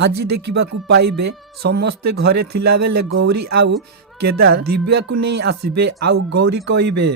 आज देखा पाइबे समस्ते घरे थिला बेले गौरी आउ केदार दिव्या को नहीं आसबे आउ गौरी कहबे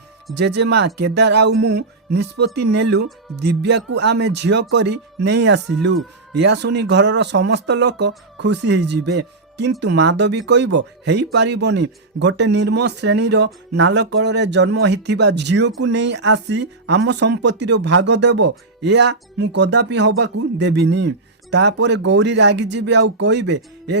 जेजेमा केदार आउ मु निष्पत्ति नेलु दिव्या को आमे झियो करी नहीं आसिलु। या सुनी घरर समस्त लोक खुशी हो जिबे किंतु माधवी कहब हो पारिबनी गोटे निर्म श्रेणीर नालकड़े जन्म होता झील को नहीं आसी आम संपत्तिर भाग देव या मु कदापि हबाकू देविनी। तापर गौरी रागी जीवे आउ कहबे ए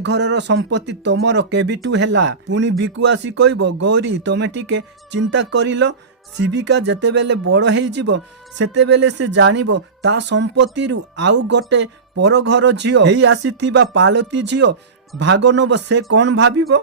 घरर संपत्ति तमर केबिटू हैला। पुणी बिकु आसी कहब गौरी तमे टिके चिंता करिलो शिविका जेतेबेले बड़ हो सेतेबेले से जानिबो ता संपत्ति आउ गोटे पर घर झील हेई आसीथिबा पालती झील भाग नब से कौन भाविबो।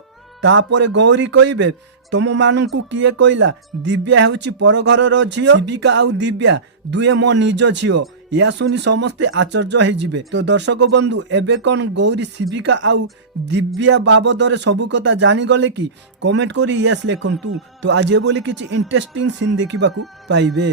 तापर गौरी कहबे तुम मानू किए कहला दिव्या हेउची पर घरर झील शिविका आउ दिव्या दुए मो निज झील। या सुनी समस्ते आश्चर्य हो जिबे। तो दर्शक बंधु एबे कौन गौरी शिविका आउ दिव्या बाबदरे सबु कथा जानी गले कि कमेंट करी यस लिखंतु। तो आज बोली किछि इंटरेस्टिंग सीन देखिबाकू पाइबे।